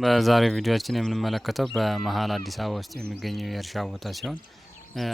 በዛሬው ቪዲዮአችን የምንመለከተው በመሃል አዲስ አበባ ውስጥ የሚገኘው የእርሻ ቦታ ሲሆን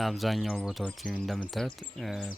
አብዛኛው ቦታዎች እንደምታዩት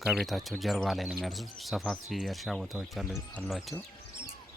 ከቤታቸው ጀርባ ላይ ነው የሚያርሱት። ሰፋፊ የእርሻ ቦታዎች አሏቸው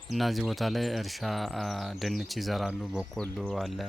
እና እዚህ ቦታ ላይ እርሻ ድንች ይዘራሉ፣ በቆሎ አለ፣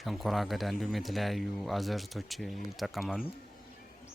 ሸንኮራ አገዳ እንዲሁም የተለያዩ አዝርቶች ይጠቀማሉ።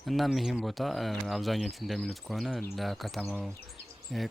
እናም ይህም ቦታ አብዛኞቹ እንደሚሉት ከሆነ ለከተማው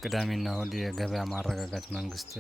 ቅዳሜና እሁድ የገበያ ማረጋጋት መንግስት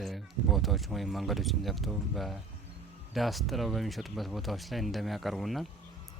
ቦታዎች ወይም መንገዶችን ዘግቶ በዳስ ጥለው በሚሸጡበት ቦታዎች ላይ እንደሚያቀርቡና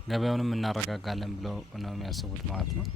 ገበያውንም እናረጋጋለን ብለው ነው የሚያስቡት ማለት ነው።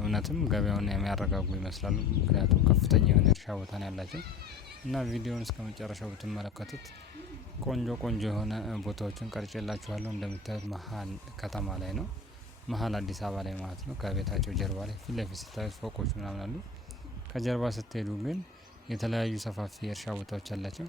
እውነትም ገበያውን የሚያረጋጉ ይመስላሉ። ምክንያቱም ከፍተኛ የሆነ እርሻ ቦታ ነው ያላቸው እና ቪዲዮውን እስከ መጨረሻው ብትመለከቱት ቆንጆ ቆንጆ የሆነ ቦታዎችን ቀርጬላችኋለሁ። እንደምታዩት መሀል ከተማ ላይ ነው፣ መሀል አዲስ አበባ ላይ ማለት ነው። ከቤታቸው ጀርባ ላይ ፊት ለፊት ስታዩት ፎቆች ምናምን አሉ። ከጀርባ ስትሄዱ ግን የተለያዩ ሰፋፊ የእርሻ ቦታዎች አላቸው።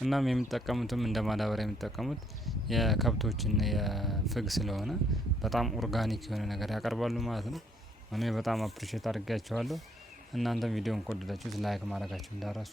እናም የሚጠቀሙትም እንደ ማዳበሪያ የሚጠቀሙት የከብቶችን የፍግ ስለሆነ በጣም ኦርጋኒክ የሆነ ነገር ያቀርባሉ ማለት ነው። እኔ በጣም አፕሪሼት አድርጌያቸዋለሁ። እናንተም ቪዲዮን ከወደዳችሁት ላይክ ማድረጋችሁ እንዳትረሱ።